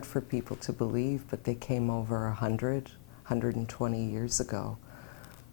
hard for people to believe, but they came over 120 years ago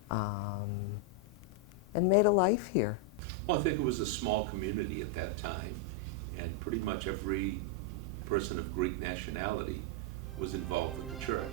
and made a life here. Well, I think it was a small community at that time, and pretty much every person of Greek nationality was involved in the church.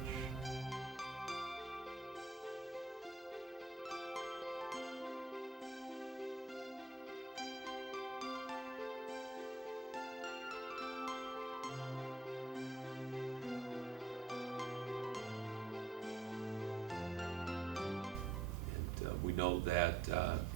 We know that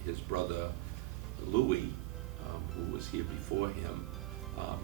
his brother Louis, who was here before him,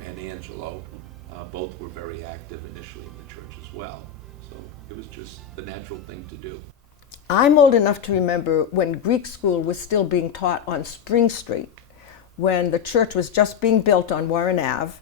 and Angelo, both were very active initially in the church as well. So it was just the natural thing to do. I'm old enough to remember when Greek school was still being taught on Spring Street, when the church was just being built on Warren Ave,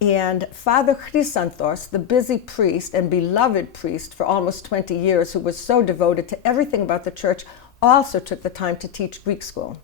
and Father Chrysanthos, the busy priest and beloved priest for almost 20 years, who was so devoted to everything about the church, also took the time to teach Greek school.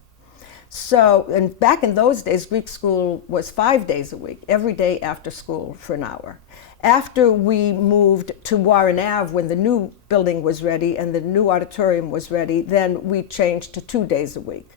So, and back in those days, Greek school was 5 days a week, every day after school for an hour. After we moved to Warren Ave, when the new building was ready and the new auditorium was ready, then we changed to 2 days a week.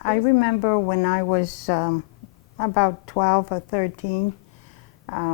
I remember when I was about 12 or 13,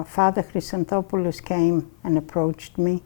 Father Chrysanthopoulos came and approached me,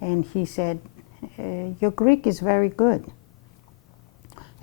and he said, "Your Greek is very good,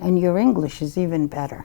and your English is even better.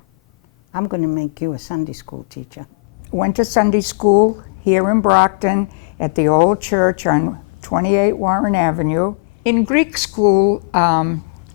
I'm going to make you a Sunday school teacher." Went to Sunday school here in Brockton at the old church on 28 Warren Avenue. In Greek school,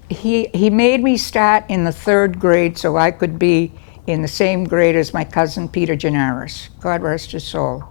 he made me start in the 3rd grade so I could be in the same grade as my cousin Peter Genaris. God rest his soul.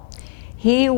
He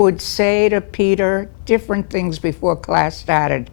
would say to Peter different things before class started,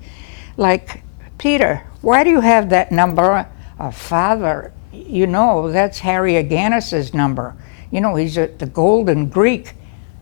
like, "Peter, why do you have that number? Father, you know, that's Harry Aganis's number. You know, he's the golden Greek."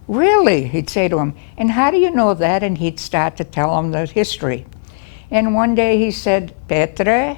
"Really?" he'd say to him. "And how do you know that?" And he'd start to tell him the history. And one day he said, "Petre,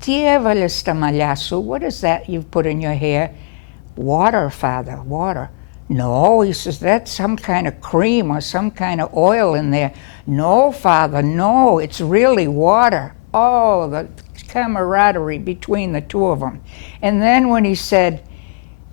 τι έβαλες στα μαλλιά σου? What is that you've put in your hair?" "Water, Father, water." "No," he says, "that's some kind of cream or some kind of oil in there." "No, Father, no, it's really water." Oh, the camaraderie between the two of them. And then when he said,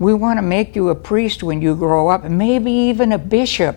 "We want to make you a priest when you grow up, maybe even a bishop,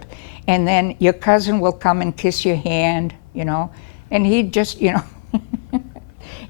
and then your cousin will come and kiss your hand," you know, and he'd just, you know,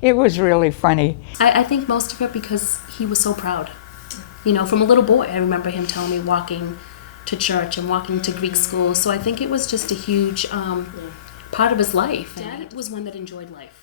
it was really funny. I think most of it because he was so proud. You know, from a little boy, I remember him telling me walking to church and walking to Greek school. So I think it was just a huge part of his life. Dad was one that enjoyed life.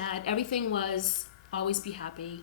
Dad, everything was always be happy,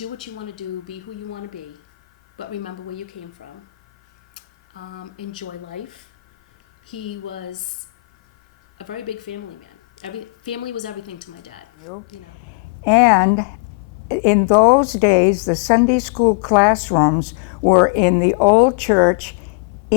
do what you want to do, be who you want to be, but remember where you came from. Enjoy life. He was a very big family man. Family was everything to my dad. You know. And in those days, the Sunday school classrooms were in the old church,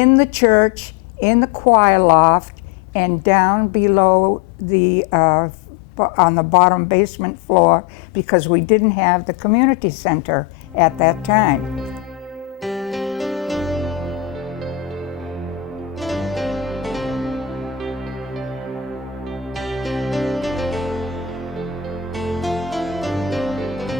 in the choir loft, and down below on the bottom basement floor, because we didn't have the community center at that time.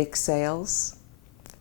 Bake sales.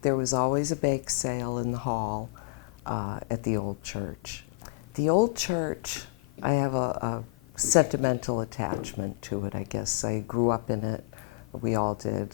There was always a bake sale in the hall at the old church. The old church, I have a sentimental attachment to it, I guess. I grew up in it, we all did,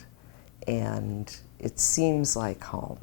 and it seems like home.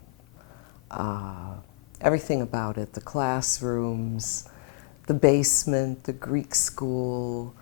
Everything about it, the classrooms, the basement, the Greek school,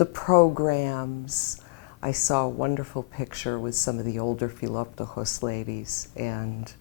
the programs. I saw a wonderful picture with some of the older Philoptochos ladies, and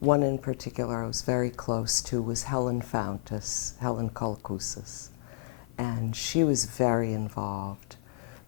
one in particular I was very close to was Helen Kolkoussis, and she was very involved.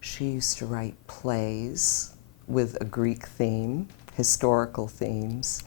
She used to write plays with a Greek theme, historical themes,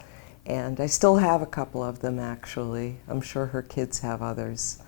and I still have a couple of them actually. I'm sure her kids have others.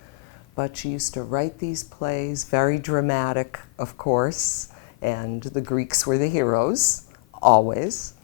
But she used to write these plays, very dramatic, of course, and the Greeks were the heroes, always.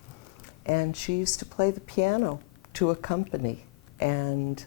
And she used to play the piano to accompany, and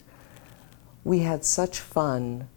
we had such fun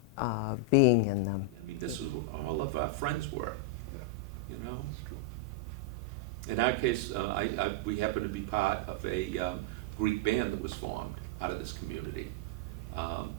being in them. I mean, this is what all of our friends were, you know? In our case, we happen to be part of a Greek band that was formed out of this community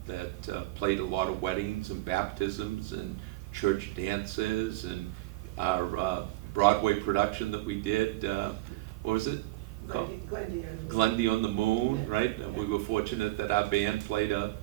that played a lot of weddings and baptisms and church dances, and our Broadway production that we did, what was it? Glendy on the Moon, right? And we were fortunate that our band played a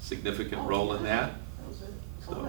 significant role in that. So,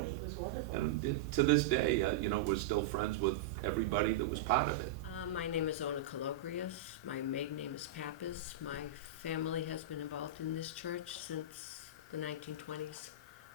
and to this day, you know, we're still friends with everybody that was part of it. My name is Ona Kalogrias. My maiden name is Pappas. My family has been involved in this church since the 1920s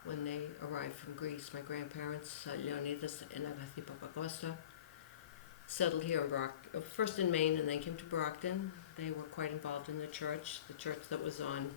when they arrived from Greece. My grandparents, Leonidas and Agathi Papakosta, settled here in Brockton, first in Maine and then came to Brockton. They were quite involved in the church that was on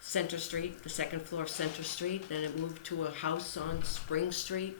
Center Street, the second floor of Center Street. Then it moved to a house on Spring Street.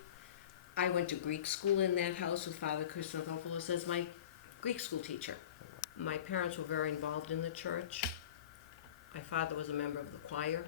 I went to Greek school in that house with Father Christophopoulos as my Greek school teacher. My parents were very involved in the church. My father was a member of the choir.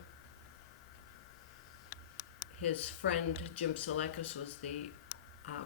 His friend Jim Selekis was the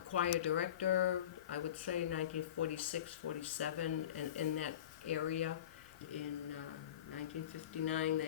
choir director, I would say 1946, 47, and in that area. In 1959,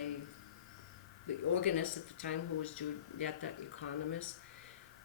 the organist at the time, who was Julieta Economist,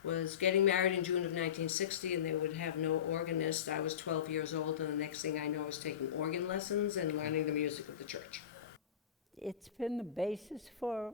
was getting married in June of 1960, and they would have no organist. I was 12 years old, and the next thing I know, I was taking organ lessons and learning the music of the church. It's been the basis for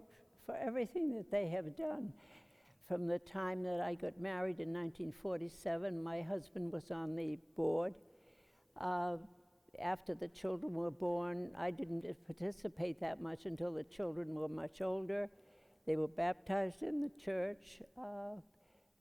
everything that they have done. From the time that I got married in 1947, my husband was on the board. After the children were born, I didn't participate that much until the children were much older. They were baptized in the church.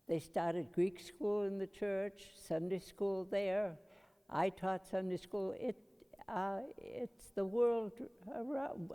They started Greek school in the church, Sunday school there. I taught Sunday school. It's the world around,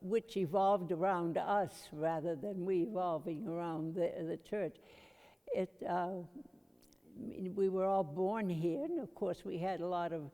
which evolved around us rather than we evolving around the church. We were all born here, and of course we had a lot of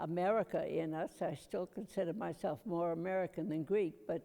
America in us. I still consider myself more American than Greek, but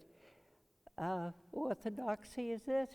Orthodoxy is it.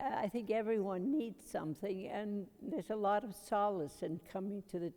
I think everyone needs something, and there's a lot of solace in coming to the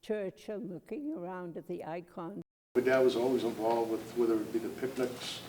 church and looking around at the icons. My dad was always involved with whether it be the picnics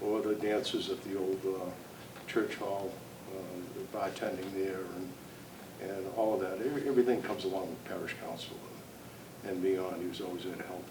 or the dances at the old church hall, the bartending there, and all of that. Everything comes along with parish council and beyond. He was always there to help.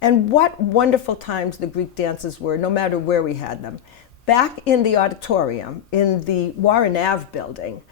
And what wonderful times the Greek dances were, no matter where we had them. Back in the auditorium, in the Warren Ave building,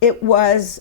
it was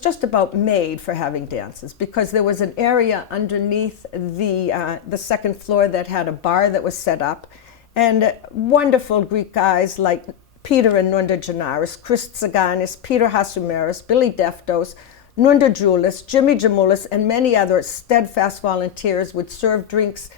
just about made for having dances, because there was an area underneath the second floor that had a bar that was set up, and wonderful Greek guys like Peter and Nunda Janaris, Chris Tsaganis, Peter Hasumeris, Billy Deftos, Nunda Julis, Jimmy Jamoulis, and many other steadfast volunteers would serve drinks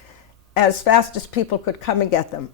as fast as people could come and get them.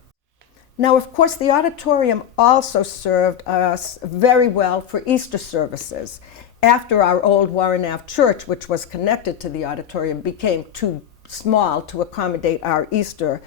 Now, of course, the auditorium also served us very well for Easter services. After our old Warren Ave church, which was connected to the auditorium, became too small to accommodate our Easter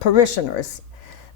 parishioners,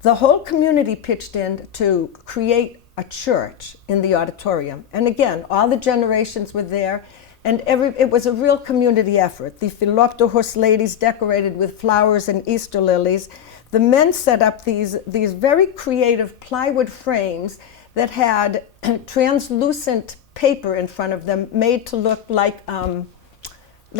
the whole community pitched in to create a church in the auditorium. And again, all the generations were there, and it was a real community effort. The Philoptochos ladies decorated with flowers and Easter lilies. The men set up these very creative plywood frames that had translucent paper in front of them, made to look like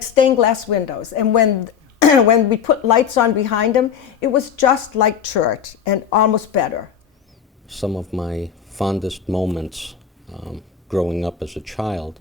stained glass windows. And when when we put lights on behind them, it was just like church and almost better. Some of my fondest moments growing up as a child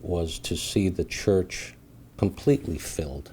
was to see the church completely filled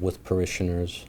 with parishioners,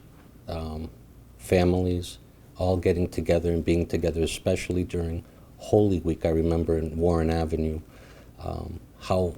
families, all getting together and being together, especially during Holy Week. I remember in Warren Avenue how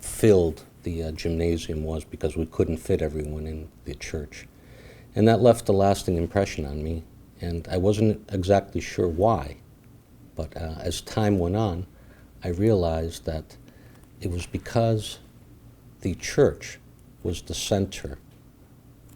filled the gymnasium was because we couldn't fit everyone in the church. And that left a lasting impression on me, and I wasn't exactly sure why. But as time went on, I realized that it was because the church was the center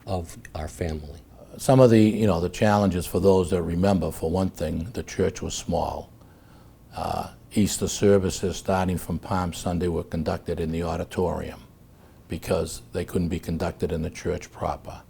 of our family. Some of the challenges for those that remember, for one thing, the church was small. Easter services starting from Palm Sunday were conducted in the auditorium because they couldn't be conducted in the church proper.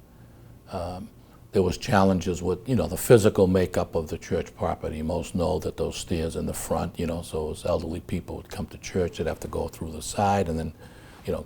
There was challenges with, the physical makeup of the church property. Most know that those stairs in the front, so as elderly people would come to church, they'd have to go through the side and then,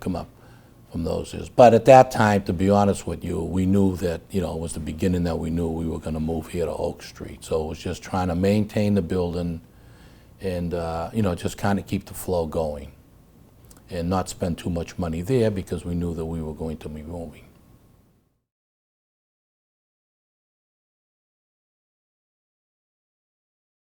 come up from those stairs. But at that time, to be honest with you, we knew that, it was the beginning that we knew we were going to move here to Oak Street. So it was just trying to maintain the building and, just kind of keep the flow going and not spend too much money there because we knew that we were going to be moving.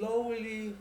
Slowly,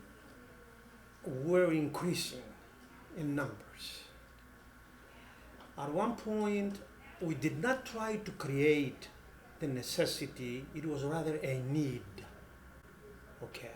we're increasing in numbers. At one point, we did not try to create the necessity, it was rather a need, okay,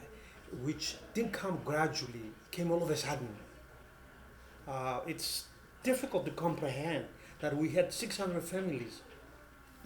which didn't come gradually, it came all of a sudden. It's difficult to comprehend that we had 600 families,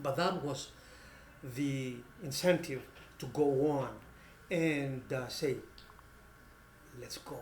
but that was the incentive to go on and say, let's go.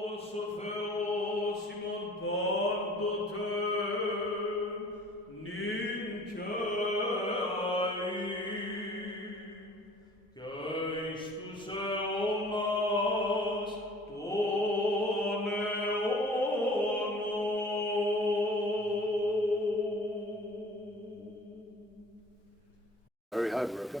Very hard worker.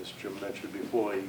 As Jim mentioned before, he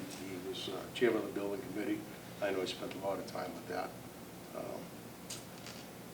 was chairman of the building committee. I know he spent a lot of time with that.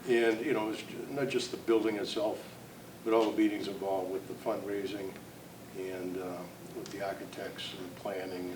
And, it's not just the building itself, but all the meetings involved with the fundraising and with the architects and planning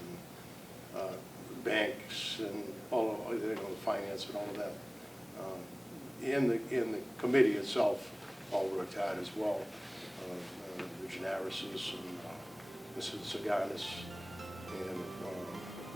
and banks and all of, the finance and all of that. And the committee itself all worked hard as well. The Genarises and Mrs. Saganis and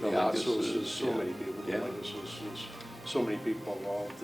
the art associates, so many people, the light associates, so many people involved.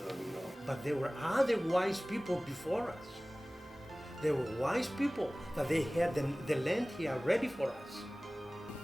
But there were other wise people before us. There were wise people that they had the land here ready for us.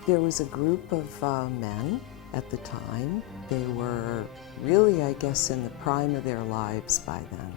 There was a group of men at the time. They were really, I guess, in the prime of their lives by then,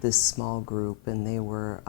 this small group, and they were,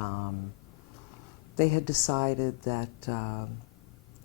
they had decided that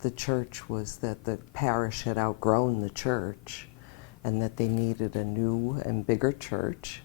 the church was, that the parish had outgrown the church and that they needed a new and bigger church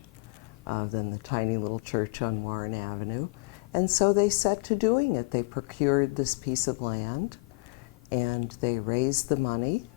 than the tiny little church on Warren Avenue. And so they set to doing it. They procured this piece of land and they raised the money,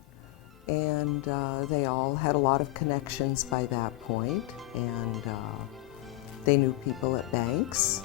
and they all had a lot of connections by that point, and they knew people at banks,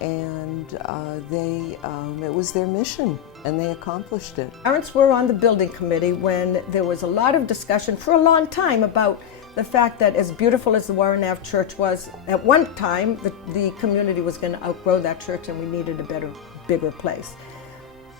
and it was their mission, and they accomplished it. Parents were on the building committee when there was a lot of discussion for a long time about the fact that as beautiful as the Warren Ave Church was, at one time the community was going to outgrow that church and we needed a better, bigger place.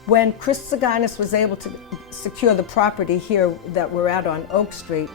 When Chris Saganis was able to secure the property here that we're at on Oak Street,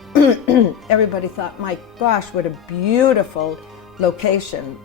everybody thought, my gosh, what a beautiful location.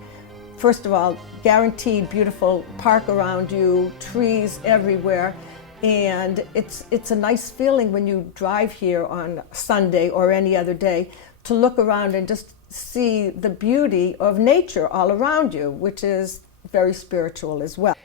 First of all, guaranteed beautiful park around you, trees everywhere, and it's a nice feeling when you drive here on Sunday or any other day to look around and just see the beauty of nature all around you, which is very spiritual as well.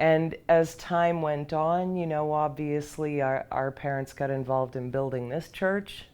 And as time went on, you know, obviously our parents got involved in building this church.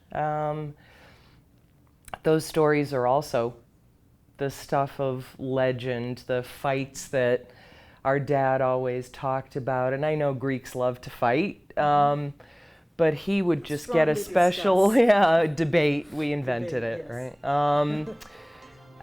Those stories are also the stuff of legend, the fights that our dad always talked about. And I know Greeks love to fight, but he would just get a special debate. We invented it, yes.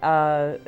right?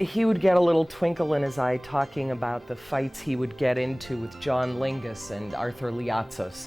He would get a little twinkle in his eye talking about the fights he would get into with John Lingus and Arthur Liatzos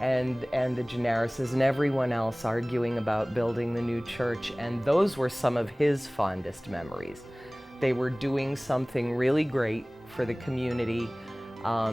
and the Genarises and everyone else arguing about building the new church, and those were some of his fondest memories. They were doing something really great for the community.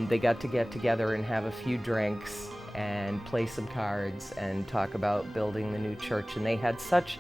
They got to get together and have a few drinks and play some cards and talk about building the new church, and they had such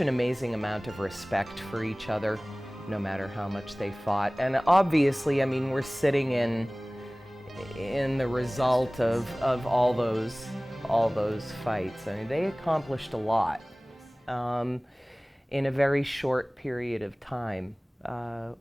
an amazing amount of respect for each other, no matter how much they fought. And obviously, I mean, we're sitting in the result of all those fights. I mean, they accomplished a lot in a very short period of time,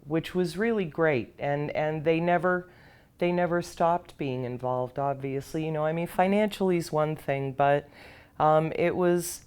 which was really great. And they never stopped being involved. Obviously, you know, I mean, financially is one thing, but it was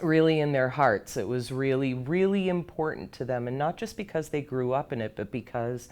really in their hearts. It was really, really important to them, and not just because they grew up in it, but because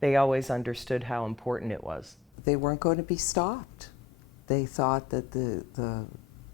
they always understood how important it was. They weren't going to be stopped. They thought that the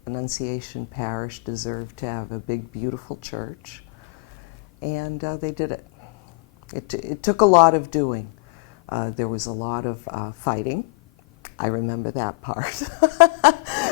Annunciation parish deserved to have a big, beautiful church, and they did it. It took a lot of doing. There was a lot of fighting. I remember that part.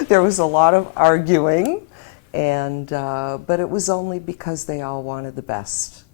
There was a lot of arguing. But it was only because they all wanted the best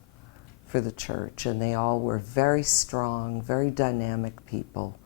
for the church, and they all were very strong, very dynamic people,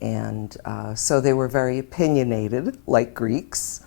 and so they were very opinionated, like Greeks,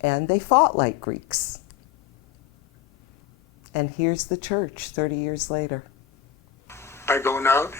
and they fought like Greeks. And here's the church 30 years later. By going out,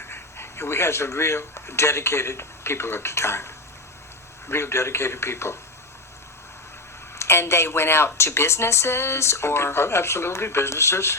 and we had some real dedicated people at the time, real dedicated people. And they went out to businesses, or? Absolutely, businesses.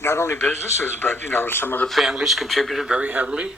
Not only businesses, but, you know, some of the families contributed very heavily,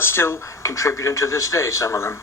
still contributing to this day, some of them.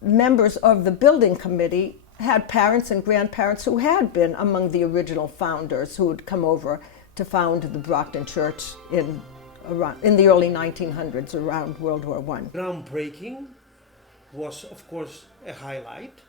Members of the building committee had parents and grandparents who had been among the original founders who had come over to found the Brockton Church in the early 1900s, around World War I. Groundbreaking was, of course, a highlight.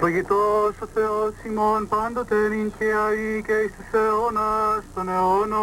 Φαγητός ο Θεός ημών πάντοτε νυν και αεί και εις τους αιώνας των αιώνων.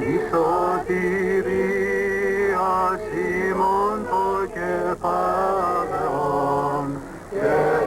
Η σωτηρίας ημών το κεφάλαιον.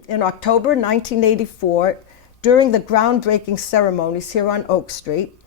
In October 1984, during the groundbreaking ceremonies here on Oak Street,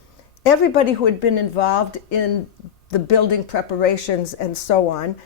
everybody who had been involved in the building preparations and so on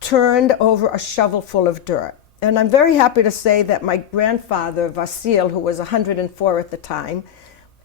turned over a shovel full of dirt. And I'm very happy to say that my grandfather, Vasil, who was 104 at the time,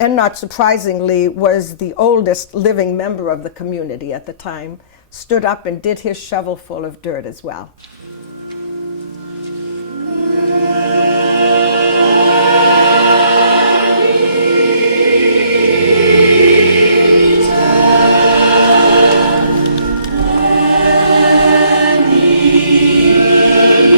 and not surprisingly was the oldest living member of the community at the time, stood up and did his shovel full of dirt as well.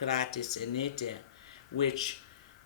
gratis inite, which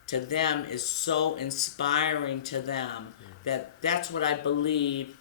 to them is so inspiring to them that that's what I believe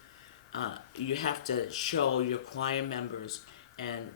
you have to show your choir members and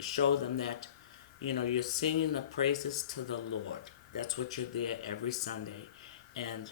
show them that, you know, you're singing the praises to the Lord. That's what you're there every Sunday, and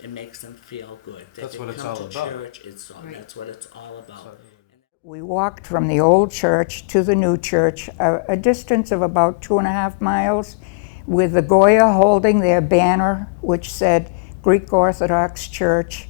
it makes them feel good. That That's they what it's come all to about. church. That's what it's all about. We walked from the old church to the new church, a distance of about 2.5 miles, with the Goya holding their banner, which said Greek Orthodox Church,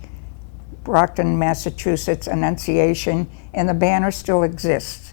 Brockton, Massachusetts, Annunciation, and the banner still exists.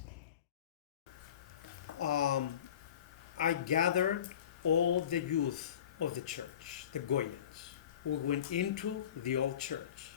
I gathered all the youth of the church, the Goyans. We went into the old church.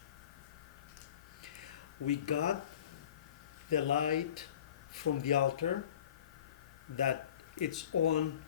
We got the light from the altar that it's on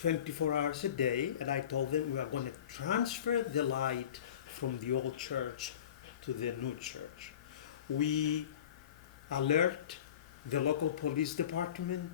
24 hours a day, and I told them we are going to transfer the light from the old church to the new church. We alert the local police department,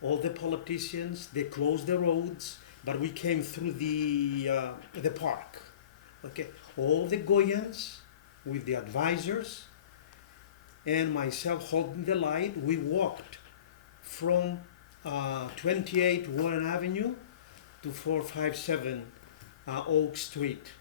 all the politicians. They closed the roads, but we came through the park. Okay, all the Goyans with the advisors and myself holding the light, we walked from 28 Warren Avenue to 457 Oak Street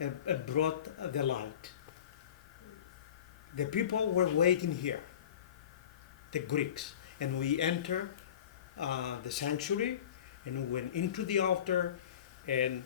and brought the light. The people were waiting here, the Greeks, and we entered the sanctuary and we went into the altar and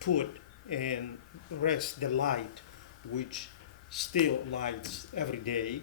put and rest the light, which still lights every day.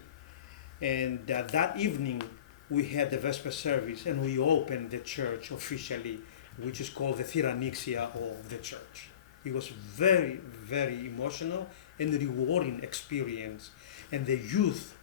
And that evening we had the Vesper service and we opened the church officially, which is called the Thyranixia of the church. It was very, very emotional and rewarding experience, and the youth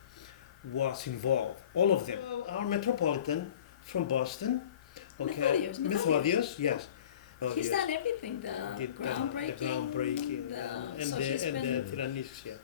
was involved, all of them. Our metropolitan from Boston, okay, Methodius, yes. He's done everything, the groundbreaking, the groundbreaking, and the Thyranixia.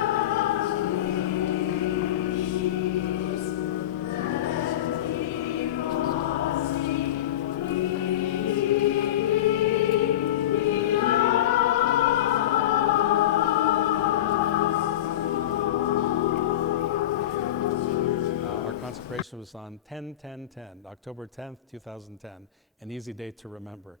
Consecration was on 10/10/10, October 10th, 2010, an easy date to remember.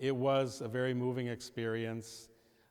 It was a very moving experience,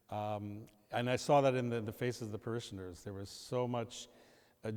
and I saw that in the faces of the parishioners. There was so much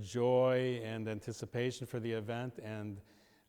joy and anticipation for the event, and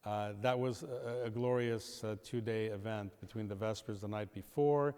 that was a glorious two-day event between the Vespers the night before,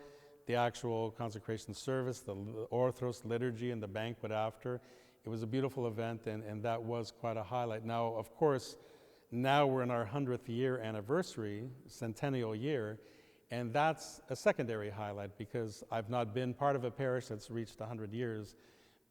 the actual consecration service, the Orthros liturgy, and the banquet after. It was a beautiful event, and that was quite a highlight. Now, of course, now we're in our 100th year anniversary, centennial year, And that's a secondary highlight because I've not been part of a parish that's reached 100 years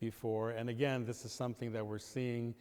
before. And again, this is something that we're seeing,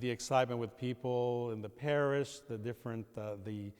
the excitement with people in the parish, the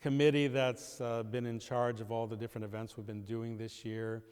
committee that's been in charge of all the different events we've been doing this year,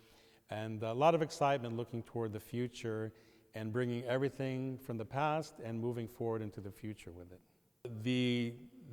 and a lot of excitement looking toward the future and bringing everything from the past and moving forward into the future with it.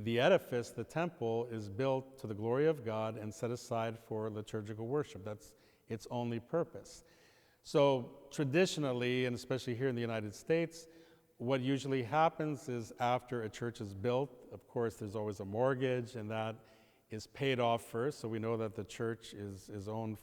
The edifice, the temple, is built to the glory of God and set aside for liturgical worship. That's its only purpose. So traditionally, and especially here in the United States, what usually happens is after a church is built, of course, there's always a mortgage, and that is paid off first. So we know that the church is owned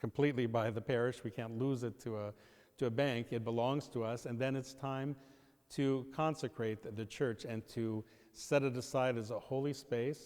completely by the parish. We can't lose it to a bank. It belongs to us. And then it's time to consecrate the church and to set it aside as a holy space.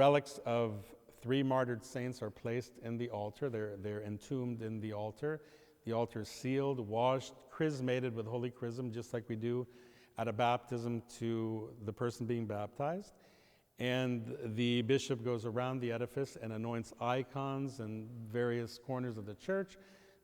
Relics of 3 martyred saints are placed in the altar. They're entombed in the altar. The altar is sealed, washed, chrismated with holy chrism, just like we do at a baptism to the person being baptized. And the bishop goes around the edifice and anoints icons in various corners of the church,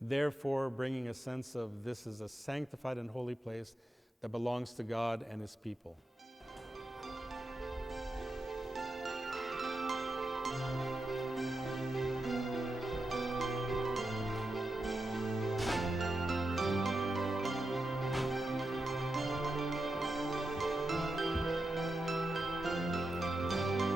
therefore bringing a sense of this is a sanctified and holy place that belongs to God and His people.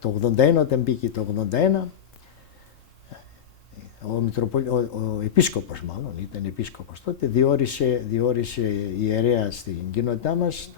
Το 81, όταν μπήκε το 81, ο επίσκοπος μάλλον, ήταν επίσκοπος τότε, διόρισε ιερέα στην κοινότητά μας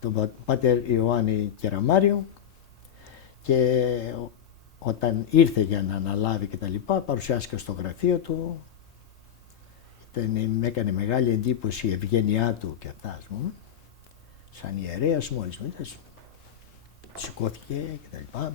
τον Πάτερ Ιωάννη Κεραμάριο, και όταν ήρθε για να αναλάβει και τα λοιπά, παρουσιάστηκε στο γραφείο του. Με έκανε μεγάλη εντύπωση η ευγένειά του και αυτά, ας πούμε. Σαν ιερέας μόλις μετά σηκώθηκε και τα λοιπά.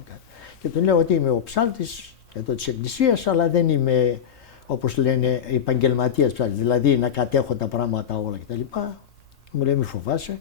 Και του λέω ότι είμαι ο ψάλτης εδώ της Εκκλησίας, αλλά δεν είμαι, όπως λένε, επαγγελματίας ψάλτης, δηλαδή να κατέχω τα πράγματα όλα και τα λοιπά. Μου λέει, μη φοβάσαι,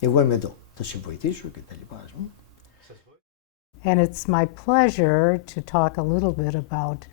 εγώ είμαι εδώ, θα σε βοηθήσω και τα λοιπά, ας πούμε. And it's my pleasure to talk a little bit about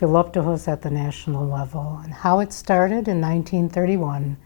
Philoptochos at the national level and how it started in 1931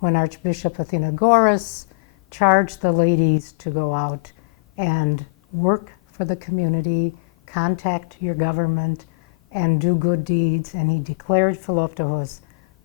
when Archbishop Athenagoras charge the ladies to go out and work for the community, contact your government, and do good deeds. And he declared Philoptochos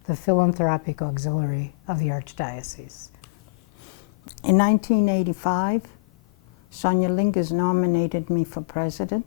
the philanthropic auxiliary of the Archdiocese. In 1985, Sonia Lingus nominated me for president.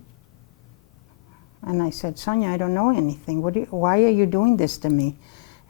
And I said, Sonia, I don't know anything. Why are you doing this to me?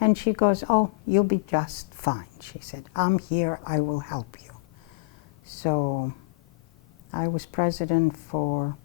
And she goes, oh, you'll be just fine. She said, I'm here, I will help you. So I was president for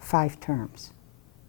5 terms.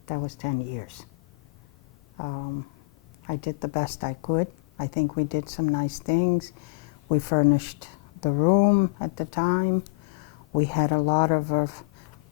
That was 10 years. I did the best I could. I think we did some nice things. We furnished the room at the time. We had a lot of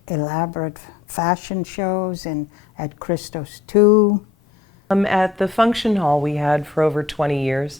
elaborate fashion shows and at Christos too. At the function hall we had for over 20 years,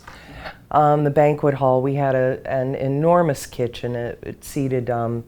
the banquet hall, we had an enormous kitchen. It seated, the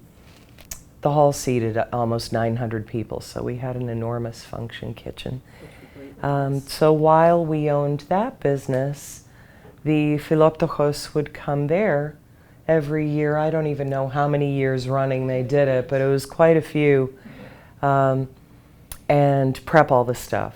hall seated almost 900 people, so we had an enormous function kitchen. So while we owned that business, the Philoptochos would come there every year. I don't even know how many years running they did it, but it was quite a few, and prep all the stuff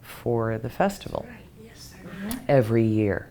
for the festival every year.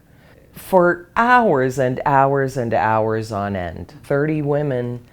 For hours and hours and hours on end, 30 women,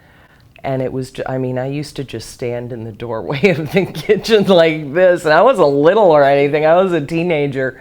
and it was, I mean, I used to just stand in the doorway of the kitchen like this, and I wasn't little or anything, I was a teenager,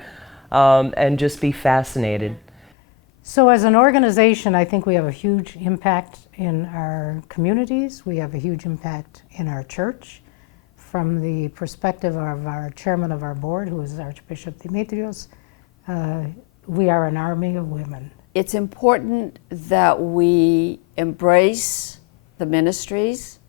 and just be fascinated. So as an organization, I think we have a huge impact in our communities. We have a huge impact in our church. From the perspective of our chairman of our board, who is Archbishop Demetrios, we are an army of women. It's important that we embrace the ministries,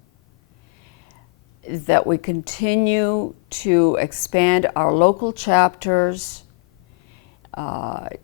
that we continue to expand our local chapters,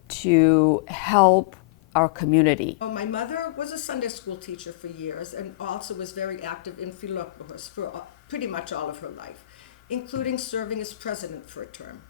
to help our community. My mother was a Sunday school teacher for years and also was very active in Philoptochos for pretty much all of her life, including serving as president for a term.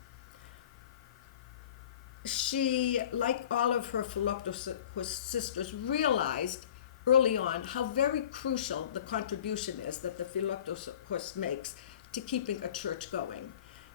She, like all of her Philoptochos sisters, realized early on how very crucial the contribution is that the Philoptochos makes to keeping a church going.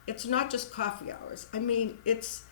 It's not just coffee hours. I mean, it's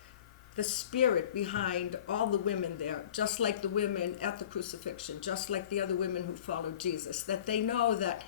the spirit behind all the women there, just like the women at the crucifixion, just like the other women who followed Jesus, that they know that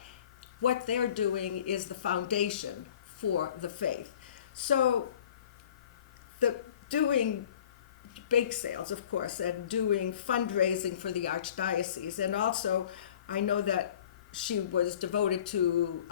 what they're doing is the foundation for the faith. So doing bake sales, of course, and doing fundraising for the Archdiocese, and also I know that she was devoted to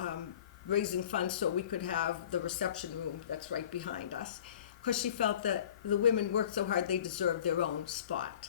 raising funds so we could have the reception room that's right behind us, because she felt that the women worked so hard they deserved their own spot.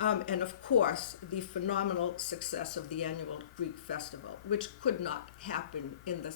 And of course, the phenomenal success of the annual Greek festival, which could not happen in the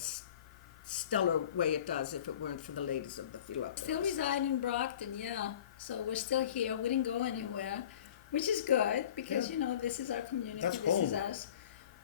stellar way it does if it weren't for the ladies of the Philoptochos. Still reside in Brockton, yeah. So we're still here. We didn't go anywhere, which is good because, you know, this is our community. That's this home. is us.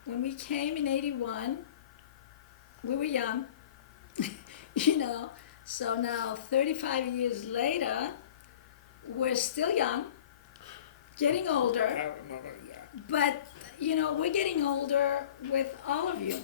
When we came in 81, we were young, you know. So now, 35 years later, we're still young, getting older. I remember, yeah. But, you know, we're getting older with all of you.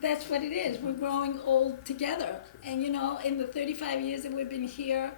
That's what it is. We're growing old together. And, you know, in the 35 years that we've been here,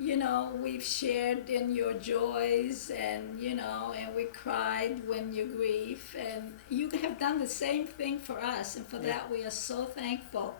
you know, we've shared in your joys and, you know, and we cried when you grieve. And you have done the same thing for us. And for that, we are so thankful,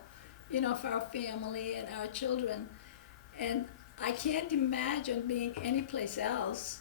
you know, for our family and our children. And I can't imagine being anyplace else.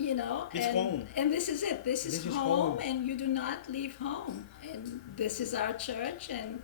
You know, It's home. And this is it. This is home, and you do not leave home. And this is our church, and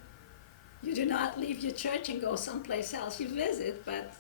you do not leave your church and go someplace else. You visit, but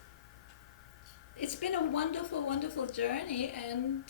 it's been a wonderful, wonderful journey, and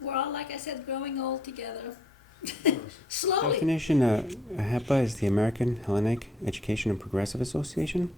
we're all, like I said, growing old together. Slowly. Definition, HEPA is the American Hellenic Education and Progressive Association.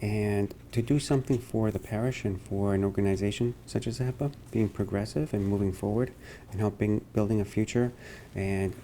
And to do something for the parish and for an organization such as HEPA, being progressive and moving forward and helping building a future and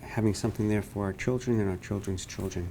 having something there for our children and our children's children.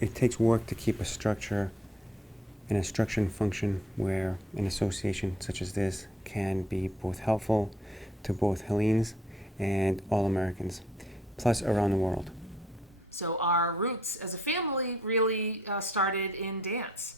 It takes work to keep a structure and a structure and function where an association such as this can be both helpful, to both Hellenes and all Americans, plus around the world. So our roots as a family really started in dance.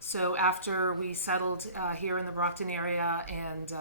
So after we settled here in the Brockton area and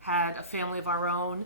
had a family of our own,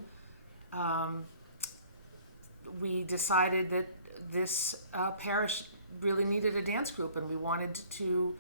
we decided that this parish really needed a dance group, and we wanted to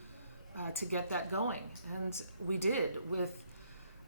get that going. And we did. With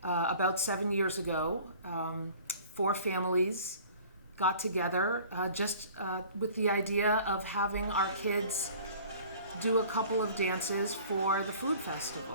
about 7 years ago, 4 families got together just with the idea of having our kids do a couple of dances for the food festival.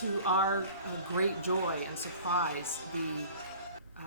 To our great joy and surprise, the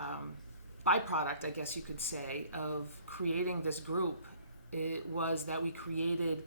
byproduct, I guess you could say, of creating this group, it was that we created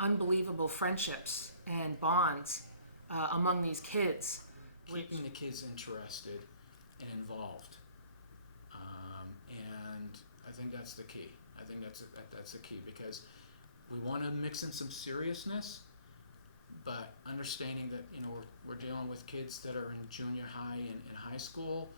unbelievable friendships and bonds among these kids. Keeping the kids interested and involved. And I think that's the key. I think that's the key, because we want to mix in some seriousness, but understanding that, you know, we're dealing with kids that are in junior high and high school,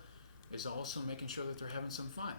is also making sure that they're having some fun.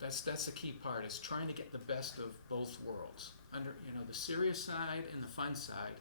That's the key part, is trying to get the best of both worlds, under, you know, the serious side and the fun side.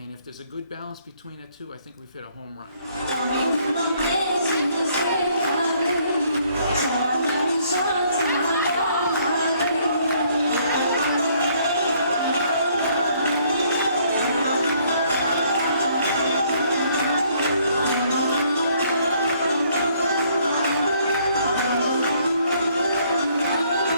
And if there's a good balance between the two, I think we've hit a home run.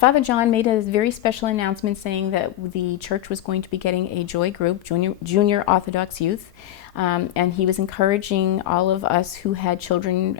Father John made a very special announcement saying that the church was going to be getting a joy group, junior Orthodox youth, and he was encouraging all of us who had children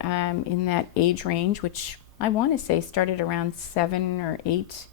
in that age range, which I want to say started around 7 or 8,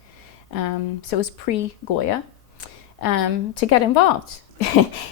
so it was pre-Goya, to get involved.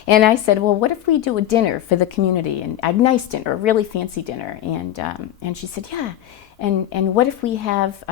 And I said, well, what if we do a dinner for the community, and a nice dinner, a really fancy dinner? And she said, yeah. And what if we have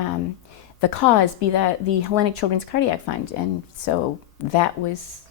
the cause be the Hellenic Children's Cardiac Fund? And so that was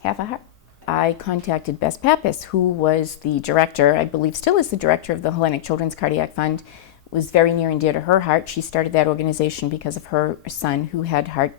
half a heart. I contacted Bess Pappas, who was the director, I believe still is the director of the Hellenic Children's Cardiac Fund. It was very near and dear to her heart. She started that organization because of her son who had heart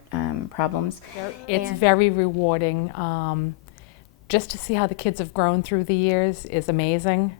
problems. It's very rewarding. Just to see how the kids have grown through the years is amazing.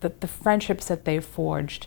The friendships that they've forged.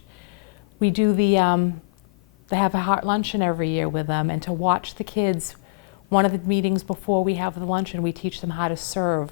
We do they have a heart luncheon every year with them, and to watch the kids, one of the meetings before we have the luncheon, we teach them how to serve.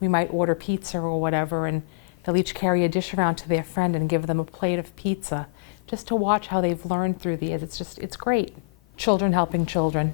We might order pizza or whatever, and they'll each carry a dish around to their friend and give them a plate of pizza. Just to watch how they've learned through the years, it's great. Children helping children.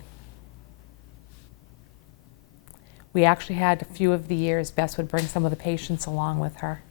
We actually had a few of the years, Bess would bring some of the patients along with her,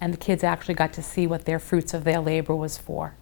and the kids actually got to see what their fruits of their labor was for.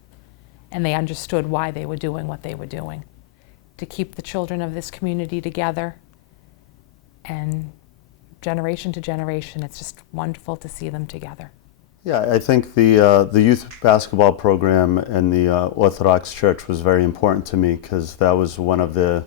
And they understood why they were doing what they were doing. To keep the children of this community together, and generation to generation, it's just wonderful to see them together. Yeah, I think the youth basketball program in the Orthodox Church was very important to me, because that was one of the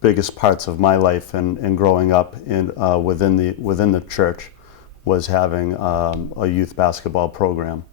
biggest parts of my life and growing up within the church was having a youth basketball program.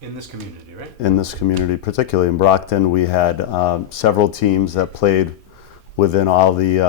In this community, right? In this community, particularly in Brockton, we had several teams that played within all the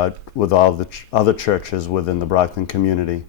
other churches within the Brockton community,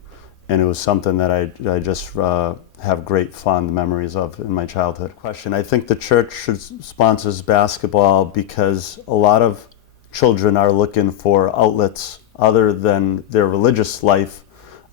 and it was something that I just have great fond memories of in my childhood. I think the church sponsors basketball because a lot of children are looking for outlets other than their religious life,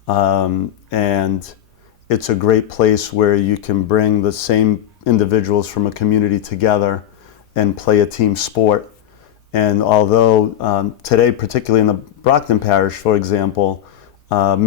and it's a great place where you can bring the same individuals from a community together and play a team sport. And although today, particularly in the Brockton parish, for example,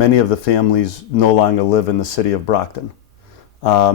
many of the families no longer live in the city of Brockton.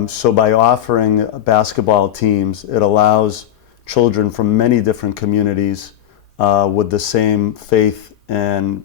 So by offering basketball teams, it allows children from many different communities with the same faith and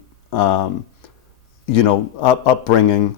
upbringing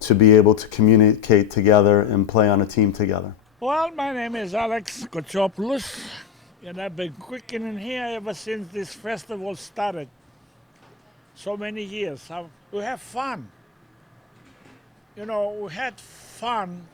to be able to communicate together and play on a team together. Well, my name is Alex Kotsopoulos, and I've been quickening here ever since this festival started. So many years. We have fun. We had fun,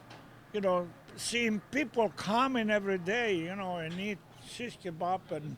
seeing people coming every day, and eat shish kebab and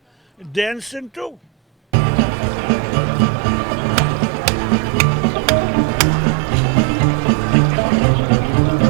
dancing too.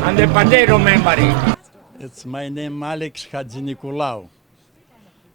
And the potato memory. It's my name Alex Hadjinikolaou.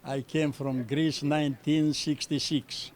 I came from Greece 1966.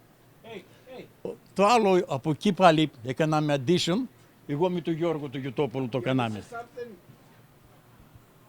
Το άλλο από εκεί πάλι έκαναμε addition, εγώ με τον Γιώργο του Γιωτόπουλου το κάναμε.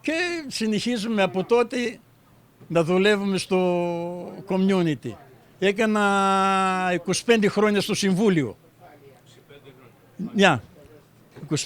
Και συνεχίζουμε από τότε να δουλεύουμε στο community. Έκανα 25 χρόνια στο Συμβούλιο.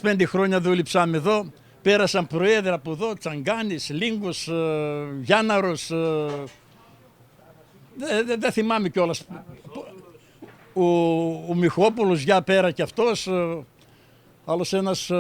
25 χρόνια δούλεψαμε εδώ. Πέρασαν προέδρα από εδώ, Τσαγκάνης, Λίγκος, Γιάνναρος, δεν θυμάμαι κιόλας. Ο Μιχόπουλος για πέρα κι αυτός, άλλος ένας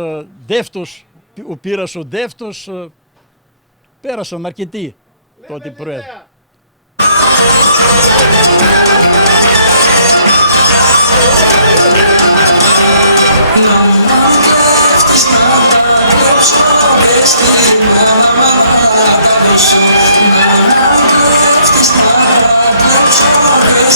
Δεύτος, ο Πύρας ο Δεύτος, πέρασαν αρκετοί τότε προέδροι.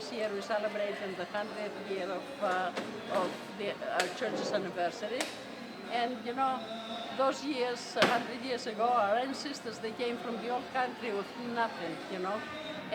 This year we celebrated the 100th year of our church's anniversary. And those years, 100 years ago, our ancestors, they came from the old country with nothing,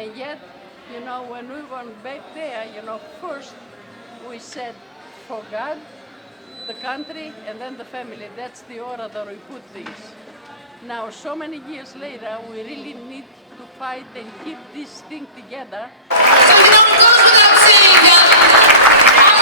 And yet, when we went back there, first we said, for God, the country, and then the family. That's the order that we put these. Now, so many years later, we really need to fight and keep this thing together.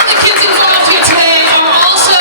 The kids involved here today are also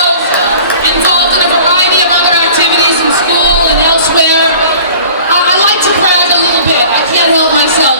involved in a variety of other activities in school and elsewhere. I like to brag a little bit. I can't help myself.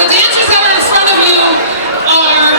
The dancers that are in front of you are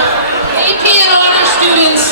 AP and honor students.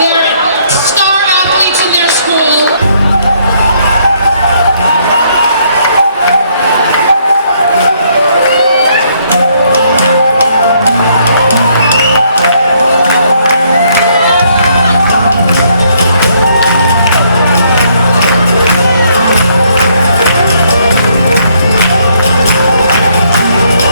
They're star athletes in their school.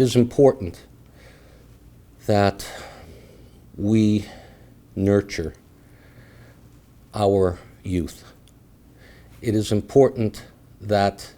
it is important that we nurture our youth. It is important that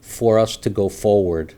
for us to go forward,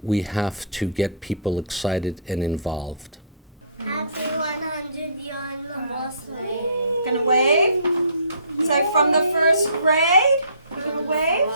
we have to get people excited and involved. Happy 100 year anniversary. Gonna wave? Say from the first grade. Gonna wave?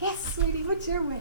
Yes, sweetie, what's your wish?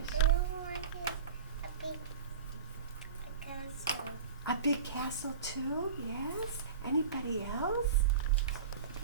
A big castle too? Yes. Anybody else?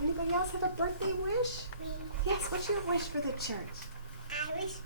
Anybody else have a birthday wish? Me. Yes, what's your wish for the church? I wish is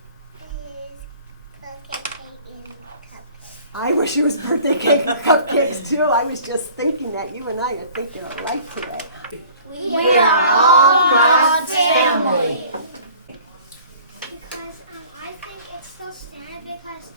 cupcake and cupcakes. I wish it was birthday cake and cupcakes too. I was just thinking that you and I are thinking alike today. We are all God's family. Because I think it's still standing because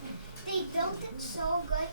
they built it so good.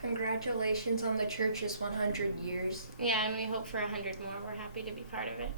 Congratulations on the church's 100 years. Yeah, and we hope for 100 more. We're happy to be part of it.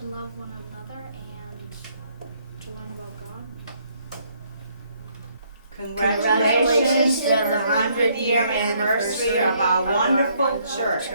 To love one another and to learn about God. Congratulations to the 100-year anniversary of our wonderful church.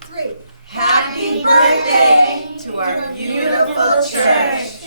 3. Happy birthday to our beautiful church.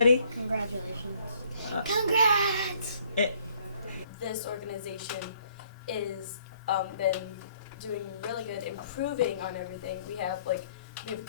Ready? Congratulations. Congrats! This organization is been doing really good, improving on everything. We have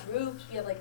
groups, we have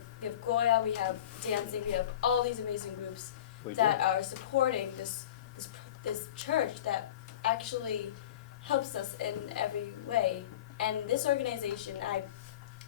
Goya, we have dancing, we have all these amazing groups that are supporting this church that actually helps us in every way. And this organization, I've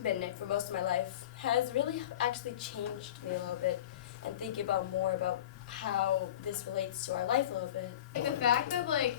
been in it for most of my life, has really actually changed me a little bit and thinking about more about how this relates to our life a little bit. The fact that the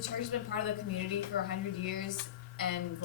church has been part of the community for 100 years, and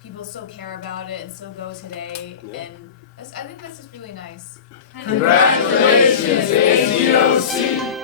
people still care about it and still go today, and I think that's just really nice. Congratulations, AGOC!